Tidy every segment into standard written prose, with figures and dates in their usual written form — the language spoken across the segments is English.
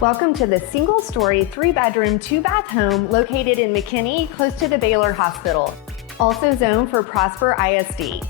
Welcome to the single-story, 3-bedroom, 2-bath home located in McKinney, close to the Baylor Hospital. Also zoned for Prosper ISD.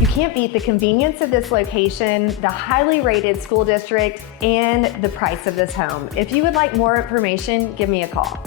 You can't beat the convenience of this location, the highly rated school district, and the price of this home. If you would like more information, give me a call.